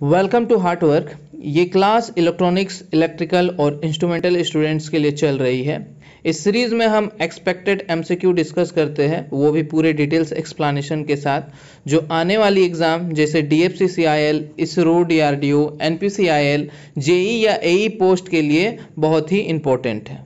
Welcome to heart work. ये class electronics, electrical और instrumental students के लिए चल रही है। इस सीरीज़ में हम एक्सपेक्टेड एमसीक्यू डिस्कस करते हैं, वो भी पूरे डिटेल्स एक्सप्लेनेशन के साथ, जो आने वाली एग्ज़ाम जैसे DFCCIL, ISRO, DRDO, NPCIL, JE या एई पोस्ट के लिए बहुत ही इम्पोर्टेंट है।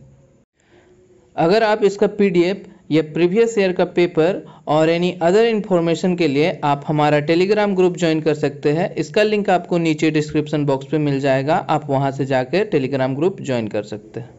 अगर आप इसका पीडीएफ या प्रीवियस ईयर का पेपर और एनी अदर इन्फॉर्मेशन के लिए आप हमारा टेलीग्राम ग्रुप ज्वाइन कर सकते हैं। इसका लिंक आपको नीचे डिस्क्रिप्शन बॉक्स पे मिल जाएगा, आप वहां से जाकर टेलीग्राम ग्रुप ज्वाइन कर सकते हैं।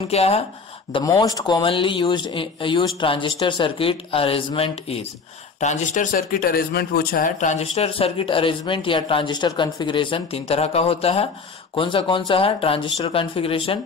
क्या है the most commonly used transistor circuit arrangement is. Transistor circuit arrangement पूछा है। ट्रांजिस्टर सर्किट अरेंजमेंट या ट्रांजिस्टर कॉन्फ़िगरेशन तीन तरह का होता है। कौन सा है? ट्रांजिस्टर कॉन्फ़िगरेशन,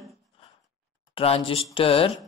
ट्रांजिस्टर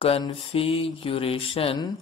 कॉन्फ़िगरेशन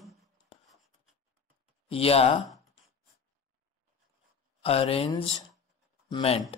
या अरेंजमेंट।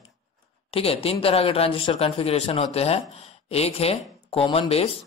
ठीक है, तीन तरह के ट्रांजिस्टर कॉन्फ़िगरेशन होते हैं। एक है common base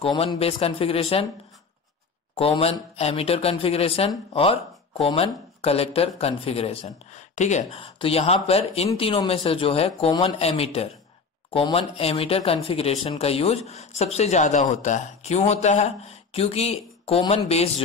configuration, common emitter configuration और कॉमन कलेक्टर कॉन्फ़िगरेशन। ठीक है, तो यहां पर इन तीनों में से जो है कॉमन एमिटर कॉन्फ़िगरेशन का यूज सबसे ज्यादा होता है। क्यों होता है? क्योंकि कॉमन बेस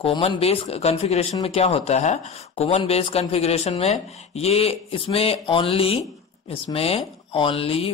कॉन्फ़िगरेशन में क्या होता है, कॉमन बेस कॉन्फ़िगरेशन में ये इसमें ओनली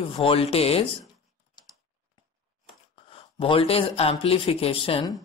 वोल्टेज एम्प्लीफिकेशन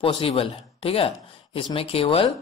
पॉसिबल है। ठीक है, इसमें केवल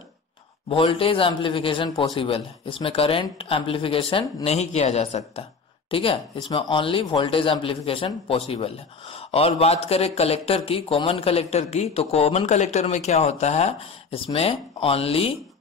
वोल्टेज एम्प्लीफिकेशन पॉसिबल है, इसमें करंट एम्प्लीफिकेशन नहीं किया जा सकता। ठीक है, इसमें ओनली वोल्टेज एम्प्लीफिकेशन पॉसिबल है। और बात करें कलेक्टर की, कॉमन कलेक्टर की, तो कॉमन कलेक्टर में क्या होता है, इसमें ओनली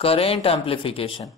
करंट एम्प्लीफिकेशन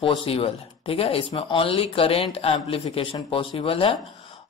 पॉसिबल है। ठीक है, इसमें ओनली करंट एम्प्लीफिकेशन पॉसिबल है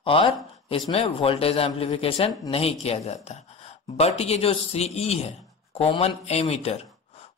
और इसमें वोल्टेज एम्प्लीफिकेशन नहीं किया जाता। बट ये जो सीई है, कॉमन एमिटर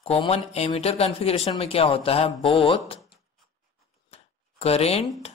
कॉन्फ़िगरेशन में क्या होता है, both current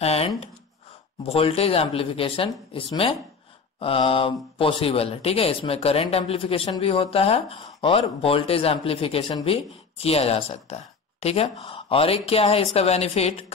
end voltage amplification इसमें पॉसिबल है। ठीक है, इसमें करंट एम्प्लीफिकेशन भी होता है और वोल्टेज एम्प्लीफिकेशन भी किया जा सकता है। ठीक है, और एक क्या है इसका बेनिफिट,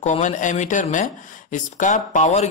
कॉमन एमिटर में इसका पावर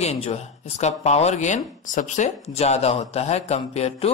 गेन सबसे ज्यादा होता है कंपेयर टू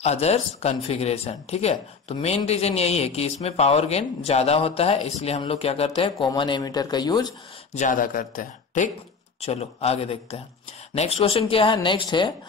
अदर्स कॉन्फ़िगरेशन। ठीक है, तो मेन रीजन यही है कि इसमें पावर गेन ज्यादा होता है, इसलिए हम लोग क्या करते हैं, कॉमन एमिटर का यूज ज्यादा करते हैं। ठीक, चलो आगे देखते हैं। नेक्स्ट क्वेश्चन क्या है, नेक्स्ट है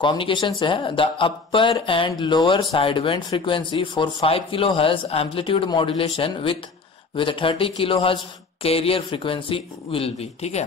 कम्युनिकेशन से है। The upper and lower side band frequency for 5 kilohertz amplitude modulation with 30 kilohertz carrier frequency will be. ठीक है,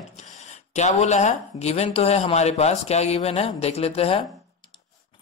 क्या बोला है, गिवन तो है हमारे पास, क्या गिवन है देख लेते हैं।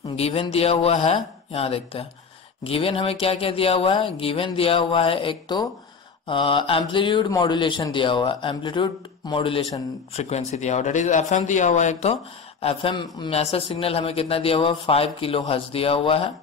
गिवन दिया हुआ है, यहां देखते हैं गिवन हमें क्या क्या दिया हुआ है। गिवन दिया हुआ है एक तो एम्पलीट्यूड मॉड्यूलेशन दिया हुआ है, एम्पलीट्यूड मॉड्यूलेशन फ्रीक्वेंसी दिया हुआ, दैट इज एफएम दिया हुआ है। एक तो एफएम मैसेज सिग्नल हमें कितना दिया हुआ है, 5 किलो हर्ट्ज दिया हुआ है।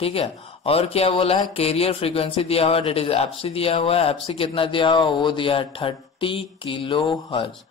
ठीक है, और क्या बोला है, कैरियर फ्रीक्वेंसी दिया हुआ है, दैट इज एफसी दिया हुआ है। एफसी कितना दिया हुआ, वो दिया है 30 kilo hertz.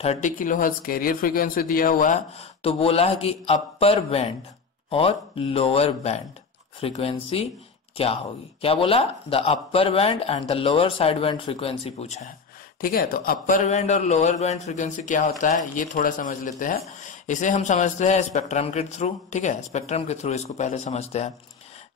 30 kilo hertz carrier frequency दिया हुआ है। तो बोला है कि अपर बैंड और लोअर बैंड फ्रीक्वेंसी क्या होगी। क्या बोला, the upper band and the lower side band frequency पूछा है। ठीक है, तो अपर बैंड और लोअर बैंड फ्रीक्वेंसी क्या होता है ये थोड़ा समझ लेते हैं। इसे हम समझते हैं स्पेक्ट्रम के थ्रू। ठीक है, स्पेक्ट्रम के थ्रू इसको पहले समझते हैं।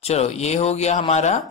चलो, ये हो गया हमारा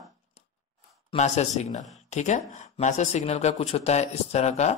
मैसेज सिग्नल। ठीक है, मैसेज सिग्नल का कुछ होता है इस तरह का,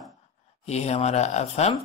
ये है हमारा एफएम,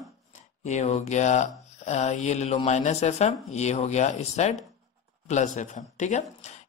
ये हो गया ये ले लो माइनस एफएम, ये हो गया इस साइड प्लस एफएम। ठीक है,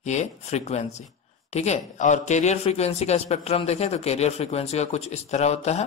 ये फ्रीक्वेंसी। ठीक है, और कैरियर फ्रीक्वेंसी का स्पेक्ट्रम देखें तो कैरियर फ्रीक्वेंसी का कुछ इस तरह होता है।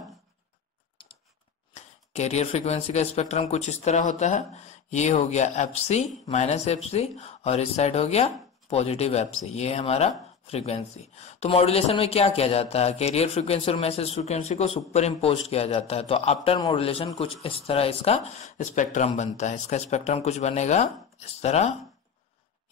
कैरियर फ्रीक्वेंसी का स्पेक्ट्रम कुछ इस तरह होता है। ये हो गया एफसी माइनस एफसी और इस साइड हो गया पॉजिटिव एफसी, ये है हमारा फ्रीक्वेंसी। तो मॉड्यूलेशन में क्या किया जाता है, कैरियर फ्रीक्वेंसी और मैसेज फ्रीक्वेंसी को सुपर इम्पोज किया जाता है। तो आफ्टर मॉड्यूलेशन कुछ इस तरह इसका स्पेक्ट्रम बनता है। इसका स्पेक्ट्रम कुछ बनेगा इस तरह,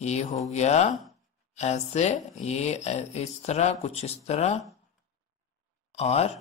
ये हो गया ऐसे, ये इस तरह, कुछ इस तरह, और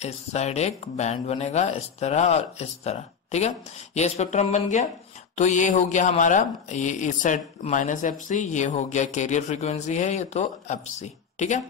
इस साइड एक बैंड बनेगा इस तरह और इस तरह। ठीक है, ये स्पेक्ट्रम बन गया। तो ये हो गया हमारा, ये इस साइड माइनस एफ सी, ये हो गया कैरियर फ्रीक्वेंसी है ये, तो एफ सी, ठीक है।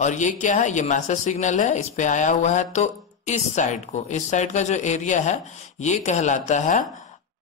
और ये क्या है, ये मैसेज सिग्नल है, इस पे आया हुआ है, तो इस साइड को, इस साइड का जो एरिया है ये कहलाता है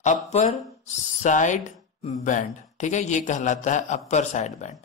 अपर साइड बैंड, ठीक है, ये कहलाता है अपर साइड बैंड,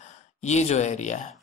ये जो एरिया है।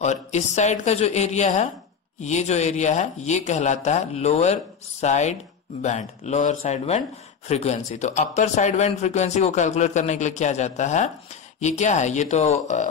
और इस साइड का जो एरिया है, ये जो एरिया है ये कहलाता है lower side band, lower side band frequency. तो अपर साइड बैंड फ्रीक्वेंसी को कैलकुलेट करने के लिए क्या जाता है, ये क्या है, ये तो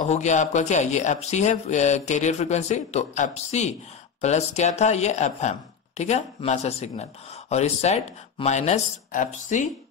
हो गया आपका क्या, ये एफसी है कैरियर फ्रीक्वेंसी, तो एफसी प्लस क्या था, ये एफएम, ठीक है, मैसेज सिग्नल। और इस साइड माइनस एफसी,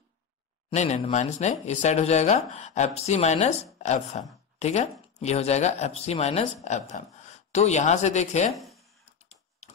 नहीं माइनस नहीं, इस साइड हो जाएगा एफसी माइनस एफएम, ठीक है, ये हो जाएगा एफसी माइनस एफएम। तो यहां से देखे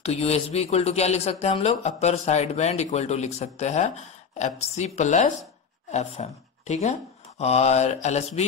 तो यूएसबी इक्वल टू क्या लिख सकते हैं हम लोग, upper side band equal to लिख सकते हैं एफसी प्लस एफएम, ठीक है। और LSB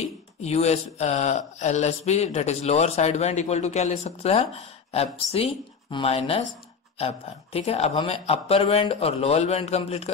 LSB that is lower side band equal to क्या लिख सकते हैं, एफसी माइनस एफएम, ठीक है। अब हमें अपर बैंड और लोअर बैंड कंप्लीट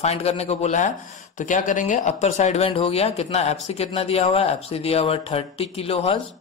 फाइंड करने को बोला है, तो क्या करेंगे, अपर साइड बैंड हो गया कितना, एफसी कितना दिया हुआ है, एफसी दिया हुआ 30 किलो हर्ट्ज,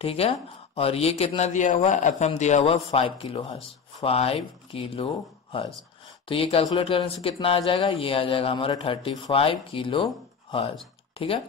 ठीक है। और ये कितना दिया हुआ है, एफएम दिया हुआ 5 किलो हर्ट्ज, 5 किलो हर्ट्ज। तो ये कैलकुलेट करने से कितना आ जाएगा, ये आ जाएगा हमारा 35 किलो हर्ट्ज, ठीक है।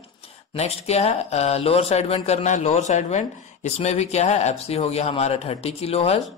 नेक्स्ट क्या है, लोअर साइड बैंड करना है, लोअर साइड बैंड, इसमें भी क्या है, एफसी हो गया हमारा 30 किलो हर्ट्ज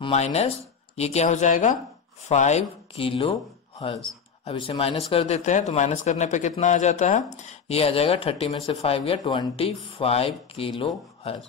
माइनस ये क्या हो जाएगा 5 किलो हर्ट्ज। अब इसे माइनस कर देते हैं, तो माइनस करने पे कितना आ जाता है, ये आ जाएगा 30 में से 5 गया 25 किलो हर्ट्ज।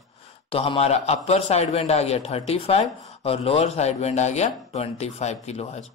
तो हमारा अपर साइड बैंड आ गया 35 और लोअर साइड बैंड आ गया 25 किलो हर्ट्ज।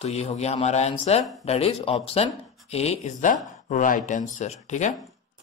तो ये हो गया हमारा answer, that is option A is the right answer, ठीक है।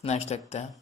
नेक्स्ट देखते हैं,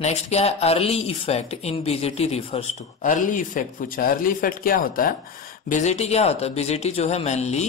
नेक्स्ट क्या है, Early effect in BJT refers to, Early effect पूछा। अर्ली इफेक्ट क्या होता है, बीजेटी क्या होता है, बीजेटी जो है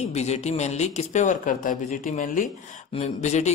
बीजेटी मेनली किस पे वर्क करता है, बीजेटी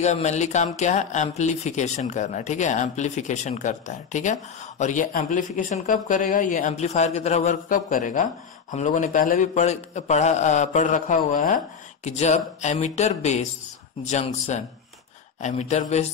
का मेनली काम क्या है, एम्पलीफिकेशन करना, ठीक है, एम्पलीफिकेशन करता है, ठीक है। और ये एम्पलीफिकेशन कब करेगा, ये एम्पलीफायर की तरह वर्क कब करेगा, हम लोगों ने पहले भी पढ़ रखा हुआ है कि जब एमिटर बेस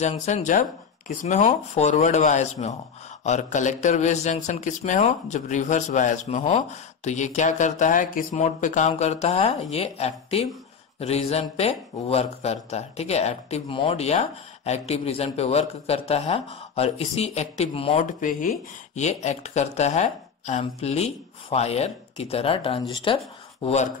जंक्शन जब किसमें हो, फॉरवर्ड बायस में हो, और कलेक्टर बेस जंक्शन किसमें हो, जब रिवर्स बायस में हो, तो ये क्या करता है, किस मोड पे काम करता है, ये एक्टिव रीजन पे वर्क करता है, ठीक है, एक्टिव मोड या एक्टिव रीजन पे वर्क करता है। और इसी एक्टिव मोड पे ही ये एक्ट करता है एम्पलीफायर की तरह, ट्रांजिस्टर वर्क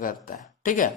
करता है, ठीक है।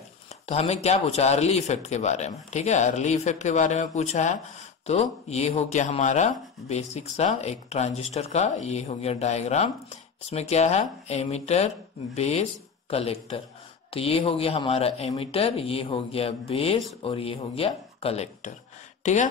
तो हमें क्या पूछा, अर्ली इफेक्ट के बारे में, ठीक है, अर्ली इफेक्ट के बारे में पूछा है। तो ये हो गया हमारा बेसिक सा एक ट्रांजिस्टर का, ये हो गया डायग्राम, इसमें क्या है, एमिटर बेस कलेक्टर। तो ये हो गया हमारा एमिटर, ये हो गया बेस और ये हो गया कलेक्टर, ठीक है।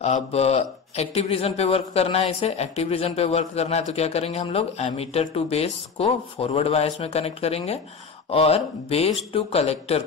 अब एक्टिव रीजन पे वर्क करना है, इसे एक्टिव रीजन पे वर्क करना है, तो क्या करेंगे हम लोग, एमिटर टू बेस को फॉरवर्ड बायस में कनेक्ट करेंगे और बेस टू कलेक्टर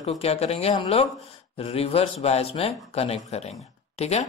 को क्या करेंगे हम लोग, रिवर्स बायस में कनेक्ट करेंगे, ठीक है।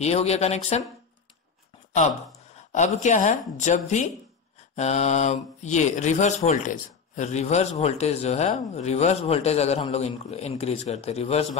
ये हो गया कनेक्शन। अब क्या है, जब भी ये रिवर्स वोल्टेज जो है, रिवर्स वोल्टेज अगर हम लोग इंक्रीज करते हैं, रिवर्स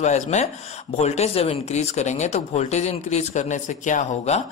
बायस में वोल्टेज जब इंक्रीज करेंगे, तो वोल्टेज इंक्रीज करने से क्या होगा,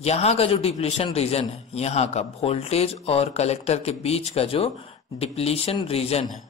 यहाँ का जो डिप्लीशन रीजन है, यहाँ का वोल्टेज और कलेक्टर के बीच का जो डिप्लीशन रीजन है,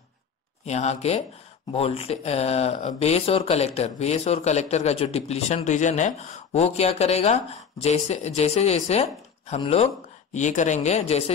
यहाँ के बेस और कलेक्टर का जो डिप्लीशन रीजन है, वो क्या करेगा, जैसे हम लोग ये करेंगे, जैसे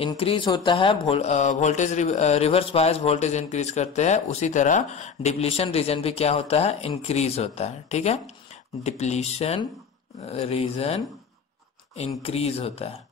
इंक्रीज होता है voltage, reverse bias voltage increase करते हैं, उसी तरह डिप्लीशन रीजन भी क्या होता है, इंक्रीज होता है, ठीक है। डिप्लीशन रीजन इंक्रीज होता है,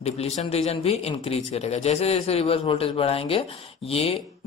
डिप्लीशन रीजन भी इंक्रीज करेगा, जैसे जैसे रिवर्स वोल्टेज बढ़ाएंगे, ये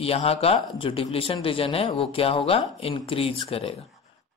यहाँ का जो डिप्लीशन रीजन है वो क्या होगा, इंक्रीज करेगा,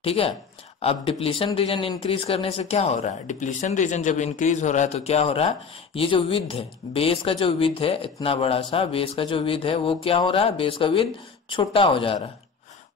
ठीक है। अब डिप्लीशन रीजन इंक्रीज करने से क्या हो रहा है, डिप्लीशन रीजन जब इंक्रीज हो रहा है तो क्या हो रहा है, ये जो विड्थ है, बेस का जो विड्थ है, इतना बड़ा सा बेस का जो विड्थ है, वो क्या हो रहा है, बेस का विड्थ छोटा हो जा रहा है,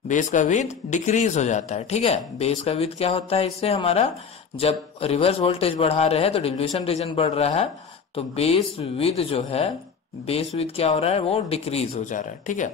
बेस का विड्थ डिक्रीज हो जाता है, ठीक है। बेस का विड्थ क्या होता है, इससे हमारा जब रिवर्स वोल्टेज बढ़ा रहे हैं तो डिप्लीशन रीजन बढ़ रहा है, तो बेस विड्थ जो है बेस विड्थ क्या हो रहा है, वो डिक्रीज हो जा रहा है। ठीक है,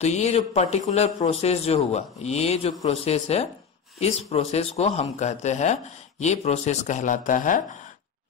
तो ये जो पर्टिकुलर प्रोसेस जो हुआ, ये जो प्रोसेस है, इस प्रोसेस को हम कहते हैं, ये प्रोसेस कहलाता है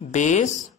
बेस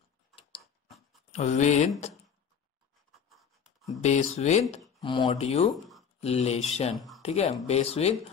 विद मॉड्यूलेशन। ठीक है, बेस विद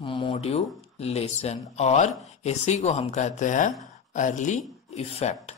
मॉड्यूलेशन, और इसी को हम कहते हैं अर्ली इफेक्ट।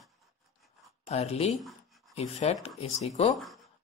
अर्ली इफेक्ट इसी को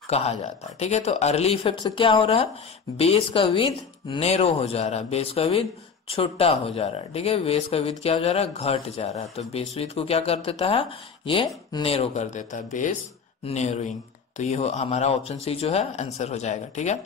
कहा जाता है। ठीक है, तो अर्ली इफेक्ट से क्या हो रहा है, बेस का विड्थ नैरो हो जा रहा है, बेस का विड्थ छोटा हो जा रहा है। ठीक है, बेस का विड्थ क्या हो जा रहा है, घट जा रहा है। तो बेस विड्थ को क्या कर देता है, ये नैरो कर देता है, बेस नैरोइंग। तो ये हमारा ऑप्शन सी जो है आंसर हो जाएगा। ठीक है,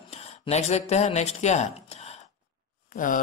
नेक्स्ट देखते हैं। नेक्स्ट क्या है,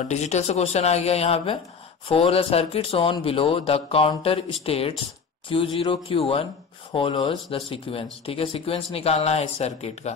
डिजिटल से क्वेश्चन आ गया यहाँ पे। For the circuits on below the counter states Q0 Q1 follows the sequence. ठीक है, सीक्वेंस निकालना है इस सर्किट का।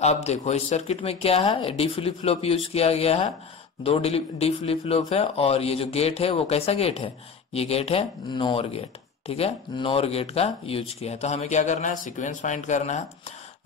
अब देखो इस सर्किट में क्या है, डी फ्लिप फ्लॉप यूज किया गया है, 2 डी फ्लिप फ्लॉप है, और ये जो गेट है वो कैसा गेट है, ये गेट है नॉर गेट। ठीक है, नॉर गेट का यूज किया है। तो हमें क्या करना है, सीक्वेंस फाइंड करना है।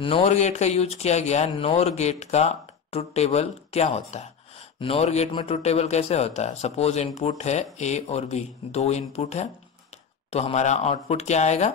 नॉर गेट का यूज किया गया है। नॉर गेट का ट्रुथ टेबल क्या होता है, नॉर गेट में ट्रुथ टेबल कैसे होता है, सपोज इनपुट है ए और बी, 2 इनपुट है, तो हमारा आउटपुट क्या आएगा,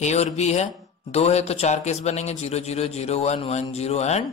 ए और बी है, 2 है तो 4 केस बनेंगे, 0 0 0 1 1 0 एंड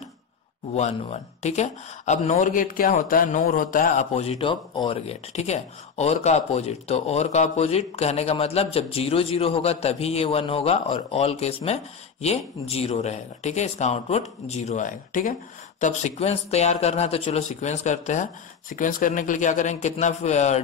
1 1। ठीक है, अब नोर गेट क्या होता है, नोर होता है अपोजिट ऑफ और गेट। ठीक है, और का अपोजिट, तो और का अपोजिट कहने का मतलब जब 0 0 होगा तभी ये 1 होगा, और ऑल केस में ये 0 रहेगा। ठीक है, इसका आउटपुट 0 आएगा। ठीक है, तब सीक्वेंस तैयार करना है, तो चलो सीक्वेंस करते हैं। सीक्वेंस करने के लिए क्या करेंगे, कितना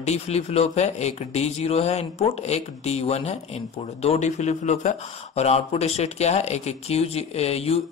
डी फ्लिप फ्लॉप है, एक D0 है इनपुट, एक D1 है इनपुट, 2 डी फ्लिप फ्लॉप है, और आउटपुट स्टेट क्या है, एक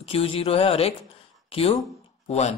Q0 है और एक Q1।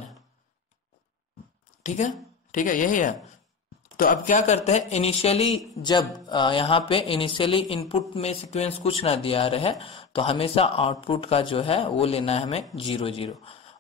ठीक है, ठीक है, यही है। तो अब क्या करते हैं, इनिशियली जब यहाँ पे इनिशियली इनपुट में सीक्वेंस कुछ ना दिया रहे, तो हमेशा आउटपुट का जो है वो लेना है हमें 0 0,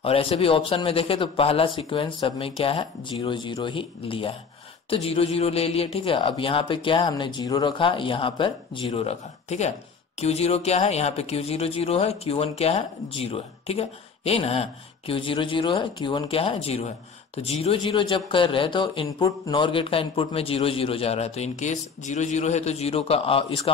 और ऐसे भी ऑप्शन में देखे तो पहला सीक्वेंस सब में क्या है, 0 0 ही लिया है, तो 0 0 ले लिए। ठीक है, अब यहाँ पे क्या है, हमने 0 रखा, यहाँ पर 0 रखा। ठीक है, Q0 क्या है, यहाँ पे Q0 0 है, Q1 क्या है, 0 है। ठीक है, यही ना, Q0 0 है, Q1 क्या है, 0 है। तो 0 0 जब कर रहे हैं तो इनपुट नॉर गेट का इनपुट में 0 0 जा रहा है, तो इन केस 0 0 है तो 0 का इसका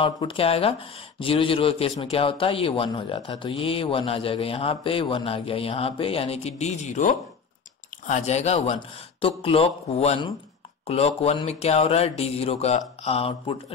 आउटपुट क्या आएगा, 0 0 के केस में क्या होता है, ये 1 हो जाता है, तो ये 1 आ जाएगा, यहाँ पे 1 आ गया, यहाँ पे यानी कि D0 आ जाएगा 1। तो क्लॉक 1 में क्या हो रहा है, D0 का आउटपुट,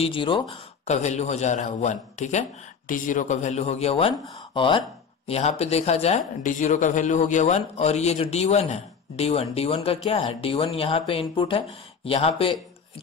D0 का वैल्यू हो जा रहा है 1। ठीक है, D0 का वैल्यू हो गया 1, और यहाँ पे देखा जाए D0 का वैल्यू हो गया 1, और ये जो D1 है, D1 का क्या है, D1 यहाँ पे इनपुट है, यहाँ पे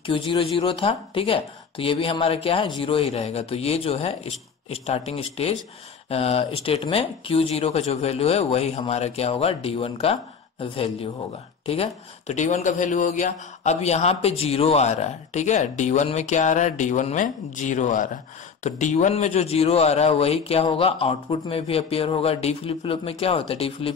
Q0 0 था। ठीक है, तो ये भी हमारा क्या है, 0 ही रहेगा। तो ये जो है स्टार्टिंग स्टेट में Q0 का जो वैल्यू है वही हमारा क्या होगा, D1 का वैल्यू होगा। ठीक है, तो D1 का वैल्यू हो गया। अब यहाँ पे 0 आ रहा है। ठीक है, D1 में क्या आ रहा है, D1 में 0 आ रहा है, तो D1 में जो 0 आ रहा है वही क्या होगा, आउटपुट में भी अपीयर होगा। डी फ्लिप फ्लॉप में क्या होता है, डी फ्लिप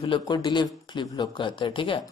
फ्लॉप को डिले फ्लिप फ्लॉप कहते हैं। ठीक है,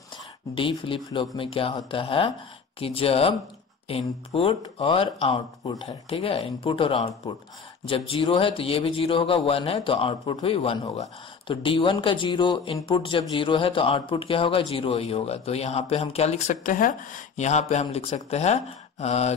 डी फ्लिप फ्लॉप में क्या होता है कि जब इनपुट और आउटपुट है, ठीक है, इनपुट और आउटपुट जब 0 है तो ये भी 0 होगा, 1 है तो आउटपुट भी 1 होगा। तो D1 का 0 इनपुट जब 0 है तो आउटपुट क्या होगा, 0 ही होगा। तो यहाँ पे हम क्या लिख सकते हैं, यहाँ पे हम लिख सकते हैं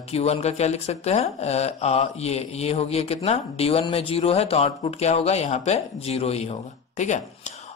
Q1 का क्या लिख सकते हैं, ये हो गया कितना, D1 में 0 है तो आउटपुट क्या होगा, यहाँ पे 0 ही होगा। ठीक है,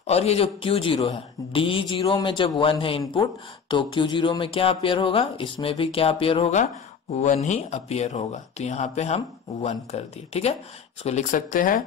और ये जो Q0 है, D0 में जब 1 है इनपुट तो Q0 में क्या अपीयर होगा, इसमें भी क्या अपीयर होगा, 1 ही अपीयर होगा। तो यहाँ पे हम 1 कर दिए। ठीक है, इसको लिख सकते हैं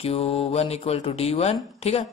Q1 इक्वल टू D1। ठीक है,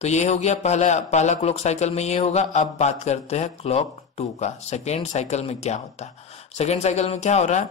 तो ये हो गया पहला क्लॉक साइकिल में ये होगा। अब बात करते हैं क्लॉक 2 का, सेकेंड साइकिल में क्या होता है। सेकेंड साइकिल में क्या हो रहा है,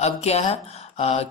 अब क्या है,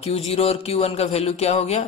Q0 और Q1 का वैल्यू क्या हो गया,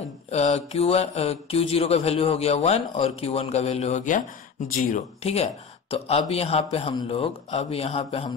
Q0 का वैल्यू हो गया 1 और Q1 का वैल्यू हो गया 0। ठीक है, तो अब यहाँ पे हम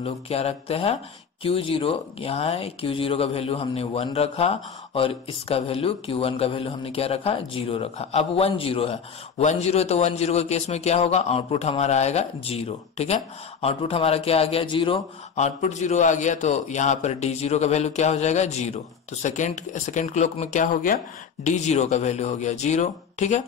लोग क्या रखते हैं, Q0 यहाँ है, Q0 का वैल्यू हमने 1 रखा और इसका वैल्यू Q1 का वैल्यू हमने क्या रखा, 0 रखा। अब 1 0 है, 1 0 तो 1 0 के केस में क्या होगा, आउटपुट हमारा आएगा 0। ठीक है, आउटपुट हमारा क्या आ गया, 0। आउटपुट 0 आ गया तो यहाँ पर D0 का वैल्यू क्या हो जाएगा, 0। तो सेकेंड क्लॉक में क्या हो गया, D0 का वैल्यू हो गया 0। ठीक है,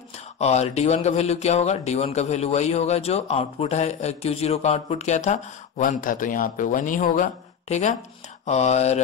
और D1 का वैल्यू क्या होगा, D1 का वैल्यू वही होगा जो आउटपुट है, Q0 का आउटपुट क्या था, 1 था, तो यहाँ पे 1 ही होगा। ठीक है, और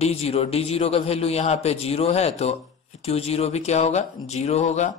D0 का वैल्यू यहाँ पे 0 है तो Q0 भी क्या होगा, 0 होगा।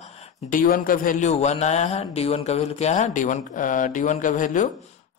D1 का वैल्यू 1 आया है, D1 का वैल्यू क्या है, D1 का वैल्यू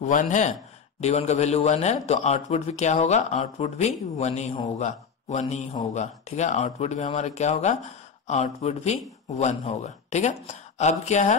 1 है, D1 का वैल्यू 1 है तो आउटपुट भी क्या होगा, आउटपुट भी 1 ही होगा, 1 ही होगा। ठीक है, आउटपुट भी हमारा क्या होगा, आउटपुट भी 1 होगा। ठीक है, अब क्या है,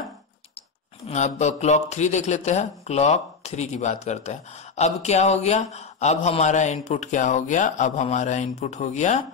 अब क्लॉक 3 देख लेते हैं, क्लॉक 3 की बात करते हैं। अब क्या हो गया, अब हमारा इनपुट क्या हो गया, अब हमारा इनपुट हो गया,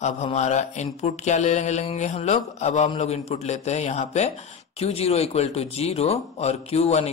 अब हमारा इनपुट क्या लेंगे हम लोग, अब हम लोग इनपुट लेते हैं यहाँ पे Q0 इक्वल टू 0 और Q1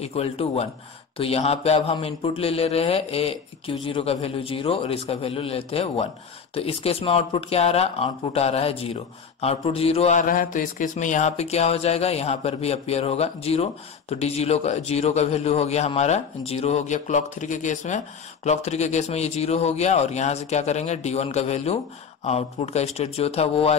इक्वल टू 1। तो यहाँ पे अब हम इनपुट ले रहे हैं Q0 का वैल्यू 0 और इसका वैल्यू लेते हैं 1। तो इस केस में आउटपुट क्या आ रहा है, आउटपुट आ रहा है 0, आउटपुट 0 आ रहा है तो इस केस में यहाँ पे क्या हो जाएगा, यहाँ पर भी अपीयर होगा 0। तो D0 का वैल्यू हो गया हमारा 0 हो गया क्लॉक 3 के केस में। क्लॉक 3 के केस में ये 0 हो गया और यहाँ से क्या करेंगे, D1 का वैल्यू आउटपुट का स्टेट जो था वो आ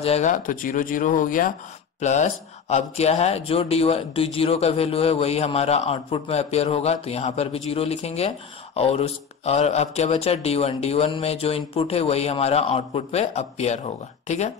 जाएगा, तो 0 0 हो गया। प्लस अब क्या है, जो D0 का वैल्यू है वही हमारा आउटपुट में अपेयर होगा, तो यहाँ पर भी 0 लिखेंगे। और अब क्या बचा, D1 में जो इनपुट है वही हमारा आउटपुट पे अपेयर होगा। ठीक है,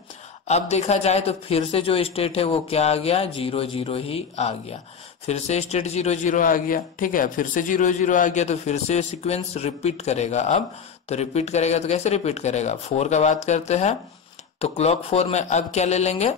अब देखा जाए तो फिर से जो स्टेट है वो क्या आ गया, 0 0 ही आ गया, फिर से स्टेट 0 0 आ गया। ठीक है, फिर से 0 0 आ गया तो फिर से सीक्वेंस रिपीट करेगा। अब तो रिपीट करेगा तो कैसे रिपीट करेगा, 4 का बात करते हैं तो क्लॉक 4 में अब क्या ले लेंगे,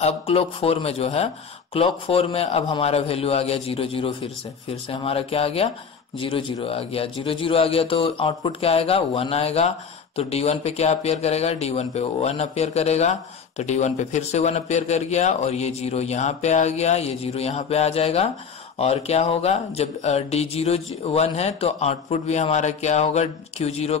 अब क्लॉक 4 में जो है, क्लॉक 4 में अब हमारा वैल्यू आ गया 0 0, फिर से हमारा क्या आ गया, 0 0 आ गया। 0 0 आ गया तो आउटपुट क्या आएगा, 1 आएगा। तो D1 पे क्या अपेयर करेगा, D1 पे 1 अपेयर करेगा, तो D1 पे फिर से 1 अपेयर कर गया और ये 0 यहाँ पे आ गया, ये 0 यहाँ पे आ जाएगा। और क्या होगा, जब D0 1 है तो आउटपुट भी हमारा क्या होगा, Q0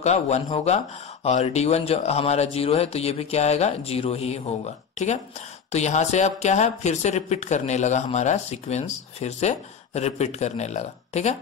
का 1 होगा और D1 जो हमारा 0 है तो ये भी क्या आएगा, 0 ही होगा। ठीक है, तो यहाँ से अब क्या है, फिर से रिपीट करने लगा हमारा सीक्वेंस, फिर से रिपीट करने लगा। ठीक है,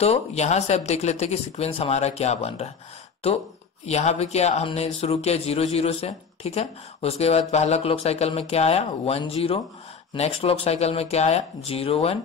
तो यहाँ से अब देख लेते हैं कि सीक्वेंस हमारा क्या बन रहा है। तो यहाँ पे क्या हमने शुरू किया 0 0 से। ठीक है, उसके बाद पहला क्लॉक साइकिल में क्या आया, 1 0। नेक्स्ट क्लॉक साइकिल में क्या आया, 0 1।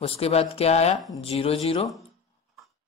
उसके बाद क्या आया, 0 0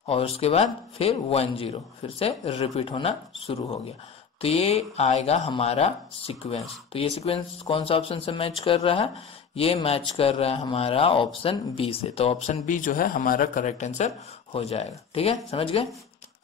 और उसके बाद फिर 1 0, फिर से रिपीट होना शुरू हो गया। तो ये आएगा हमारा सीक्वेंस। तो ये सीक्वेंस कौन सा ऑप्शन से मैच कर रहा है, ये मैच कर रहा है हमारा ऑप्शन बी से। तो ऑप्शन बी जो है हमारा करेक्ट आंसर हो जाएगा। ठीक है, समझ गए।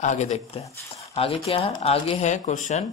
आगे देखते हैं, आगे क्या है, आगे है question,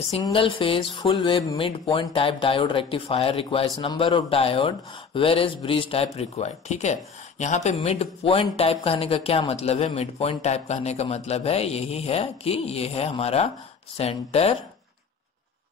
single phase full wave mid point type diode rectifier requires number of diode where is bridge type required. ठीक है, यहाँ पे मिड पॉइंट टाइप कहने का क्या मतलब है, मिड पॉइंट टाइप कहने का मतलब है यही है कि ये है हमारा सेंटर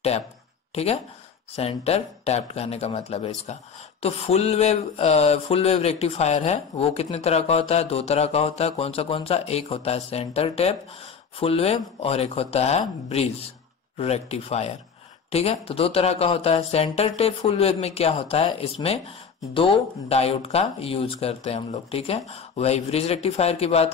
टैप। ठीक है, सेंटर टैप कहने का मतलब है इसका। तो फुल वेव रेक्टिफायर है वो कितने तरह का होता है, 2 तरह का होता है। कौन सा, एक होता है सेंटर टैप फुल वेव और एक होता है ब्रिज रेक्टिफायर। ठीक है, तो 2 तरह का होता है। सेंटर टैप फुल वेव में क्या होता है, इसमें 2 डायोड का यूज करते हैं हम लोग। ठीक है, वही ब्रिज रेक्टिफायर की बात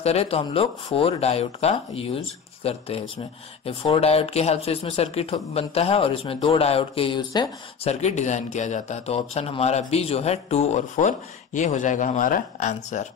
करें तो हम लोग 4 डायोड का यूज करते हैं। इसमें 4 डायोड की हेल्प से इसमें सर्किट बनता है और इसमें 2 डायोड के यूज से सर्किट डिजाइन किया जाता है। तो ऑप्शन हमारा बी जो है 2 और 4 ये हो जाएगा हमारा आंसर।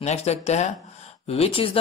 नेक्स्ट देखते हैं, which is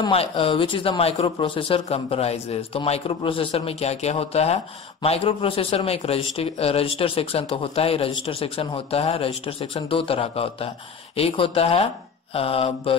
the micro processor comprises. तो माइक्रो प्रोसेसर में क्या क्या होता है, माइक्रो प्रोसेसर में एक रजिस्टर सेक्शन तो होता है, रजिस्टर सेक्शन होता है। रजिस्टर सेक्शन 2 तरह का होता है, एक होता है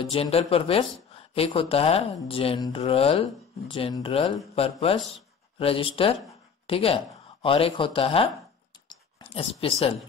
जनरल पर्पस, एक होता है जनरल पर्पस रजिस्टर। ठीक है, और एक होता है स्पेशल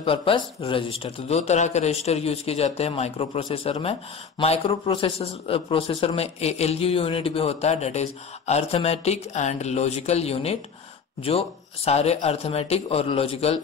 पर्पस रजिस्टर। तो 2 तरह के रजिस्टर यूज किए जाते हैं माइक्रो प्रोसेसर में। माइक्रो प्रोसेसर में ALU यूनिट भी होता है, that is arithmetic and logical unit. जो सारे अर्थमेटिक और लॉजिकल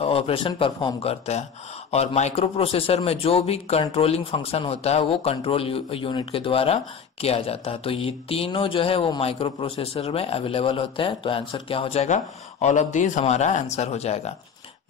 ऑपरेशन परफॉर्म करता है, और माइक्रो प्रोसेसर में जो भी कंट्रोलिंग फंक्शन होता है वो कंट्रोल यूनिट के द्वारा किया जाता है। तो ये तीनों जो है वो माइक्रो प्रोसेसर में अवेलेबल होते हैं। तो आंसर क्या हो जाएगा, ऑल ऑफ दीज हमारा आंसर हो जाएगा।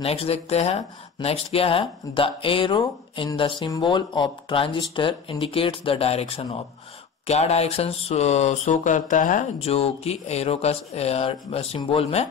नेक्स्ट देखते हैं, नेक्स्ट क्या है, the arrow in the symbol of transistor indicates the direction of, क्या डायरेक्शन शो करता है, जो कि एरो का सिंबल में,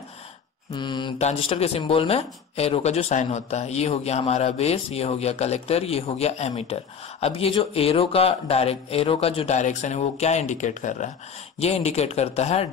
ट्रांजिस्टर के सिंबल में एरो का जो साइन होता है, ये हो गया हमारा बेस, ये हो गया कलेक्टर, ये हो गया एमीटर। अब ये जो एरो का जो डायरेक्शन है वो क्या इंडिकेट कर रहा है, ये इंडिकेट करता है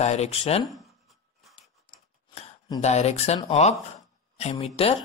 डायरेक्शन ऑफ एमीटर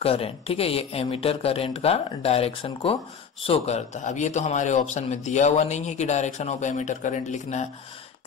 करंट। ठीक है, ये एमीटर करंट का डायरेक्शन को शो करता है। अब ये तो हमारे ऑप्शन में दिया हुआ नहीं है कि डायरेक्शन ऑफ एमीटर करंट लिखना है,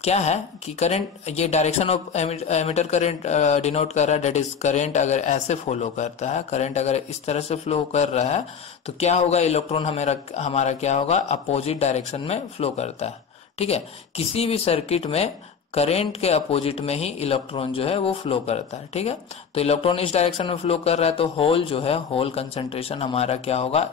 क्या है कि करंट, ये direction of emitter current denote कर रहा है, दैट इज करंट अगर ऐसे फ्लो करता है, करंट अगर इस तरह से फ्लो कर रहा है तो क्या होगा, इलेक्ट्रॉन हमारा क्या होगा, अपोजिट डायरेक्शन में फ्लो करता है। ठीक है, किसी भी सर्किट में करंट के अपोजिट में ही इलेक्ट्रॉन जो है वो फ्लो करता है। ठीक है, तो इलेक्ट्रॉन इस डायरेक्शन में फ्लो कर रहा है तो होल जो है, होल कंसंट्रेशन हमारा क्या होगा,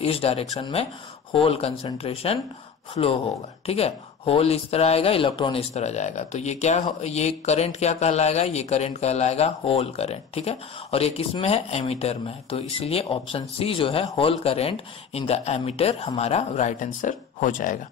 इस डायरेक्शन में होल कंसंट्रेशन फ्लो होगा। ठीक है, होल इस तरह आएगा, इलेक्ट्रॉन इस तरह जाएगा, तो ये करंट क्या कहलाएगा, ये करंट कहलाएगा होल करंट। ठीक है, और ये किस में है, एमीटर में है, तो इसलिए ऑप्शन सी जो है hole current in the emitter हमारा राइट आंसर हो जाएगा।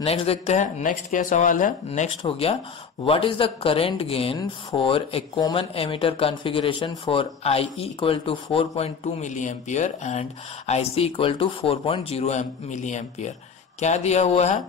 नेक्स्ट देखते हैं, नेक्स्ट क्या सवाल है, नेक्स्ट हो गया, what is the current gain for a common emitter configuration for IE equal to 4.2 milli ampere and IC equal to 4.0 milli ampere. क्या दिया हुआ है,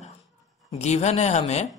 गिवन है हमें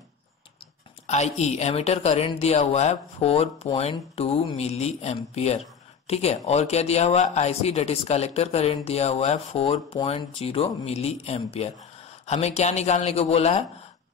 IE एमीटर करंट दिया हुआ है 4.2 मिली एम्पियर। ठीक है, और क्या दिया हुआ है, IC that is collector current दिया हुआ है 4.0 मिली एम्पियर। हमें क्या निकालने को बोला है,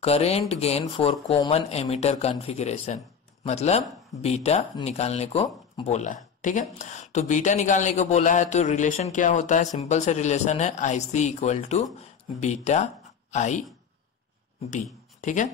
current gain for common emitter configuration, मतलब बीटा निकालने को बोला है। ठीक है, तो बीटा निकालने को बोला है तो रिलेशन क्या होता है, सिंपल से रिलेशन है IC equal to beta IB। ठीक है,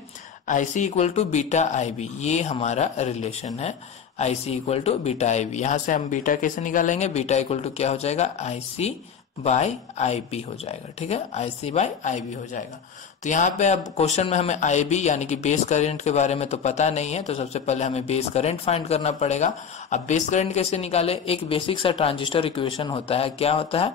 IC equal to beta IB, ये हमारा रिलेशन है, IC equal to beta IB। यहां से हम बीटा कैसे निकालेंगे, बीटा इक्वल टू क्या हो जाएगा, IC बाई IB हो जाएगा। ठीक है, IC बाई IB हो जाएगा। तो यहाँ पे अब क्वेश्चन में हमें IB यानी कि बेस करंट के बारे में तो पता नहीं है, तो सबसे पहले हमें बेस करंट फाइंड करना पड़ेगा। अब बेस करंट कैसे निकाले, एक बेसिक सा ट्रांजिस्टर इक्वेशन होता है, क्या होता है,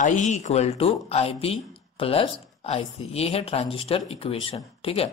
I equal to IB plus IC, ये है ट्रांजिस्टर इक्वेशन। ठीक है,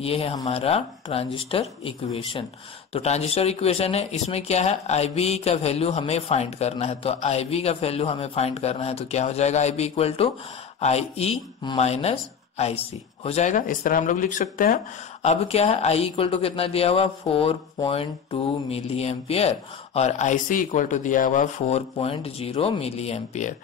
ये है हमारा ट्रांजिस्टर इक्वेशन। तो ट्रांजिस्टर इक्वेशन है, इसमें क्या है, IB का वैल्यू हमें फाइंड करना है, तो IB का वैल्यू हमें फाइंड करना है, तो क्या हो जाएगा, IB equal to IE minus IC हो जाएगा, इस तरह हम लोग लिख सकते हैं। अब क्या है, I इक्वल टू कितना दिया हुआ, 4.2 मिली एम्पियर, और IC इक्वल टू दिया हुआ 4.0 मिली एम्पियर।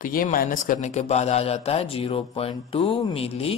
तो ये माइनस करने के बाद आ जाता है 0.2 मिली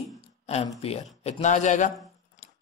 एम्पियर, इतना आ जाएगा।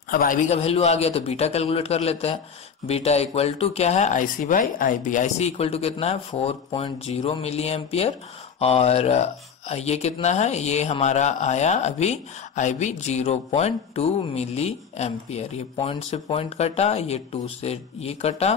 अब IB का वैल्यू आ गया तो बीटा कैलकुलेट कर लेते हैं, बीटा इक्वल टू क्या है, IC by IB। IC equal to कितना है, 4.0 मिली एम्पियर, और ये कितना है, ये हमारा आया अभी IB 0.2 मिली एम्पियर। ये पॉइंट से पॉइंट कटा, ये 2 से ये कटा,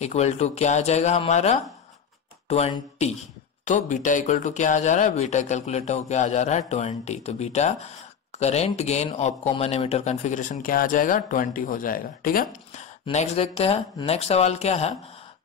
इक्वल टू क्या आ जाएगा हमारा 20। तो बीटा इक्वल टू क्या आ जा रहा है, बीटा कैलकुलेट हो क्या आ जा रहा है 20। तो beta current gain of common emitter configuration क्या आ जाएगा, 20 हो जाएगा। ठीक है, नेक्स्ट देखते हैं, नेक्स्ट सवाल क्या है,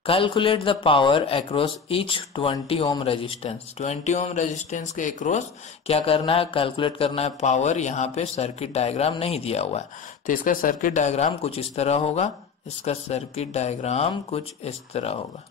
calculate the power across each 20 ohm resistance. 20 ohm resistance के अक्रॉस क्या करना है, कैलकुलेट करना है पावर। यहाँ पे सर्किट डायग्राम नहीं दिया हुआ है, तो इसका सर्किट डायग्राम कुछ इस तरह होगा, इसका सर्किट डायग्राम कुछ इस तरह होगा।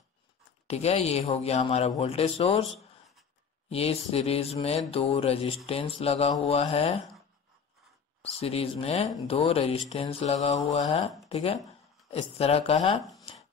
ठीक है, ये हो गया हमारा वोल्टेज सोर्स, ये सीरीज में 2 रेजिस्टेंस लगा हुआ है, सीरीज में 2 रेजिस्टेंस लगा हुआ है। ठीक है, इस तरह का है,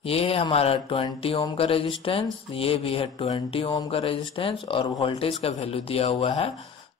ये है हमारा 20 ओम का रेजिस्टेंस, ये भी है 20 ओम का रेजिस्टेंस, और वोल्टेज का वैल्यू दिया हुआ है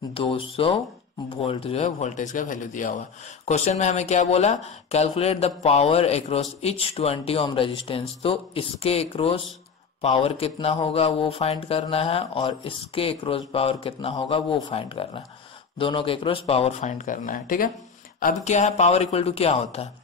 200 वोल्ट, जो है वोल्टेज का वैल्यू दिया हुआ है। क्वेश्चन में हमें क्या बोला, calculate the power across each 20 ohm resistance, तो इसके अक्रॉस पावर कितना होगा वो फाइंड करना है, और इसके अक्रॉस पावर कितना होगा वो फाइंड करना है, दोनों के अक्रॉस पावर फाइंड करना है। ठीक है, अब क्या है, पावर इक्वल टू क्या होता है,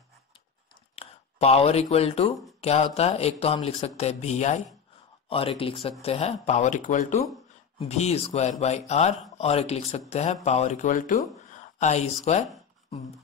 पावर इक्वल टू क्या होता है, एक तो हम लिख सकते हैं वी आई और एक लिख सकते हैं power equal to V square by R और एक लिख सकते हैं power equal to I square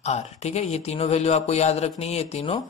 R. ठीक है, ये तीनों वैल्यू आपको याद रखनी है, ये तीनों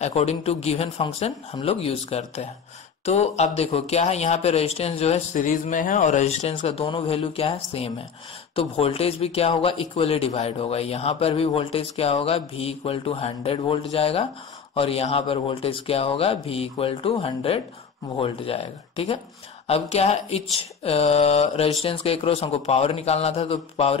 अकॉर्डिंग टू गिवन फंक्शन हम लोग यूज करते हैं। तो अब देखो क्या है, यहाँ पे रेजिस्टेंस जो है सीरीज में है और रेजिस्टेंस का दोनों वैल्यू क्या है, सेम है। तो वोल्टेज भी क्या होगा, इक्वली डिवाइड होगा। यहाँ पर भी वोल्टेज क्या होगा, V इक्वल टू 100 वोल्ट जाएगा और यहाँ पर वोल्टेज क्या होगा, V इक्वल टू 100 वोल्ट जाएगा। ठीक है, अब क्या है, इच रेजिस्टेंस के अक्रॉस हमको पावर निकालना था, तो पावर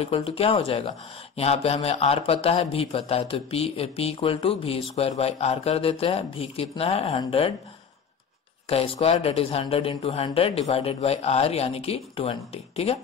इक्वल टू क्या हो जाएगा, यहाँ पे हमें R पता है, V पता है, तो P equal to V square by R कर देते हैं। V कितना है, 100 का square, that is 100 into 100 divided by R यानी कि 20। ठीक है,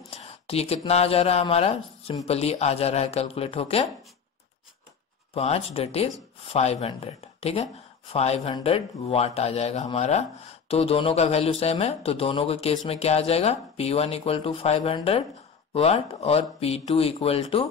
तो ये कितना आ जा रहा है हमारा, सिंपली आ जा रहा है कैलकुलेट होके 5, डेट इज 500। ठीक है, 500 वाट आ जाएगा हमारा। तो दोनों का वैल्यू सेम है, तो दोनों के केस में क्या आ जाएगा, P1 इक्वल टू 500 वाट और P2 इक्वल टू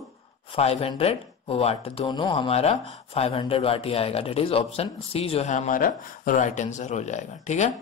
500 वाट, दोनों हमारा 500 वाट ही आएगा। डेट इज ऑप्शन सी जो है हमारा राइट आंसर हो जाएगा। ठीक है,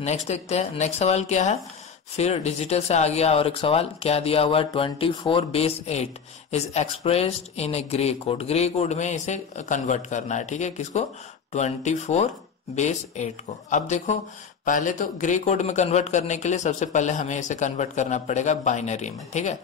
नेक्स्ट देखते हैं, नेक्स्ट सवाल क्या है, फिर डिजिटल से आ गया और एक सवाल क्या दिया हुआ, 24 base 8 is expressed in A grey code. Grey code में इसे कन्वर्ट करना है। ठीक है, किसको, 24 बेस 8 को। अब देखो पहले तो ग्रे कोड में कन्वर्ट करने के लिए सबसे पहले हमें इसे कन्वर्ट करना पड़ेगा बाइनरी में। ठीक है,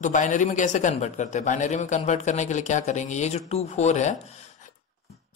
तो बाइनरी में कैसे कन्वर्ट करते हैं, बाइनरी में कन्वर्ट करने के लिए क्या करेंगे, ये जो 2 4 है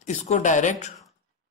इसको डायरेक्ट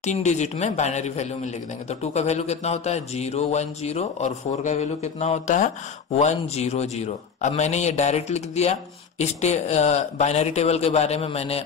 3 डिजिट में बाइनरी वैल्यू में लिख देंगे। तो 2 का वैल्यू कितना होता है, 0 1 0 और 4 का वैल्यू कितना होता है, 1 0 0। अब मैंने ये डायरेक्ट लिख दिया। इस बाइनरी टेबल के बारे में मैंने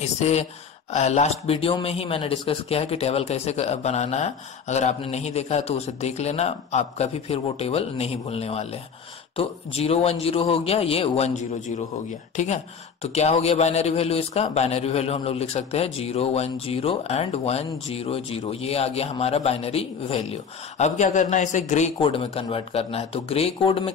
इसे लास्ट वीडियो में ही मैंने डिस्कस किया है कि टेबल कैसे बनाना है। अगर आपने नहीं देखा है तो उसे देख लेना, आप कभी फिर वो टेबल नहीं भूलने वाले हैं। तो 0 1 0 हो गया, ये 1 0 0 हो गया। ठीक है, तो क्या हो गया बाइनरी वैल्यू, इसका बाइनरी वैल्यू हम लोग लिख सकते हैं 0 1 0 एंड 1 0 0। ये आ गया हमारा बाइनरी वैल्यू। अब क्या करना है, इसे ग्रे कोड में कन्वर्ट करना है। तो ग्रे कोड में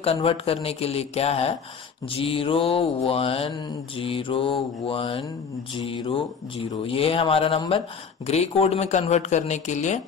कन्वर्ट करने के लिए क्या है, 0 1 0 1 0 0, ये है हमारा नंबर। ग्रे कोड में कन्वर्ट करने के लिए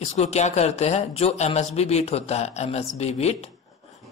इसको क्या करते हैं, जो MSB बीट होता है, MSB बीट,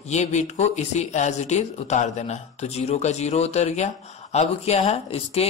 ये बीट को इसी एज इट इज उतार देना है। तो 0 का 0 उतर गया। अब क्या है, इसके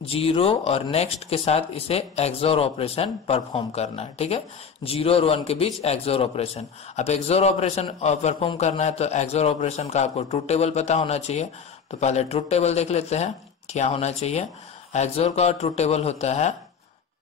0 और नेक्स्ट के साथ इसे एक्सोर ऑपरेशन परफॉर्म करना है। ठीक है, 0 और 1 के बीच एक्सोर ऑपरेशन। अब एक्सोर ऑपरेशन परफॉर्म करना है तो एक्सोर ऑपरेशन का आपको ट्रुथ टेबल पता होना चाहिए। तो पहले ट्रुथ टेबल देख लेते हैं क्या होना चाहिए। एक्सोर का ट्रुथ टेबल होता है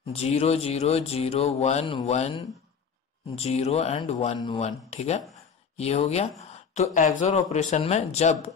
0 0 0 1 1 0 एंड 1 1। ठीक है, ये हो गया। तो एक्सोर ऑपरेशन में जब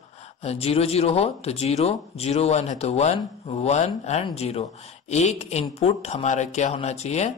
0 0 हो तो 0 0 1 है तो 1 1 एंड 0। एक इनपुट हमारा क्या होना चाहिए,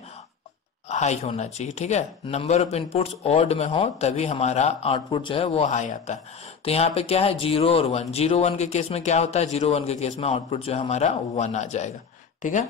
हाई होना चाहिए। ठीक है, नंबर ऑफ इनपुट्स ऑड में हो तभी हमारा आउटपुट जो है वो हाई आता है। तो यहाँ पे क्या है, 0 और 1। 0 1 के केस में क्या होता है, 0 1 के केस में आउटपुट जो है हमारा 1 आ जाएगा। ठीक है,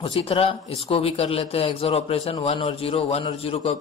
उसी तरह इसको भी कर लेते हैं एक्सोर ऑपरेशन, 1 और 0, 1 और 0 का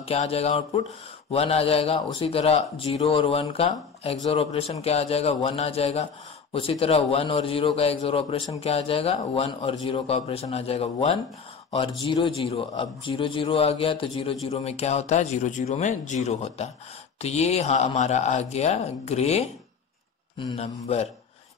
क्या आ जाएगा, आउटपुट 1 आ जाएगा। उसी तरह 0 और 1 का एक्सोर ऑपरेशन क्या आ जाएगा, 1 आ जाएगा। उसी तरह 1 और 0 का एक्सोर ऑपरेशन क्या आ जाएगा, 1 और 0 का ऑपरेशन आ जाएगा 1 और 0 0। अब 0 0 आ गया तो 0 0 में क्या होता है, 0 0 में 0 होता है। तो ये हमारा आ गया ग्रे नंबर,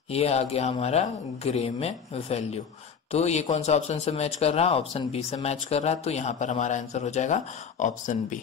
ये आ गया हमारा ग्रे में वैल्यू। तो ये कौन सा ऑप्शन से मैच कर रहा है, ऑप्शन बी से मैच कर रहा है। तो यहाँ पर हमारा आंसर हो जाएगा ऑप्शन बी।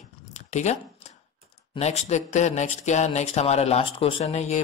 ठीक है, नेक्स्ट देखते हैं, नेक्स्ट क्या है, नेक्स्ट हमारा लास्ट क्वेश्चन है। ये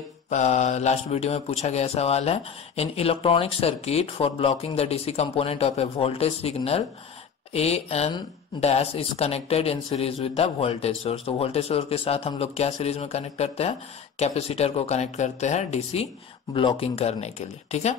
लास्ट वीडियो में पूछा गया सवाल है, इन electronic circuit for blocking the DC component of A voltage signal AN dash is connected in series with the voltage source. तो वोल्टेज सोर्स के साथ हम लोग क्या सीरीज में कनेक्ट करते हैं, कैपेसिटर को कनेक्ट करते हैं डीसी ब्लॉकिंग करने के लिए। ठीक है,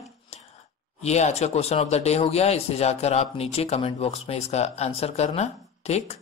ये आज का क्वेश्चन ऑफ द डे हो गया। इसे जाकर आप नीचे कमेंट बॉक्स में इसका आंसर करना। ठीक,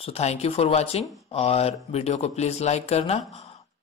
so thank you for watching, और वीडियो को प्लीज लाइक करना।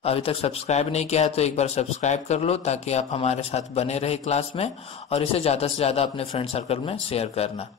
अभी तक सब्सक्राइब नहीं किया है तो एक बार सब्सक्राइब कर लो ताकि आप हमारे साथ बने रहे क्लास में, और इसे ज्यादा से ज्यादा अपने फ्रेंड सर्कल में शेयर करना।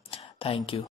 Thank you.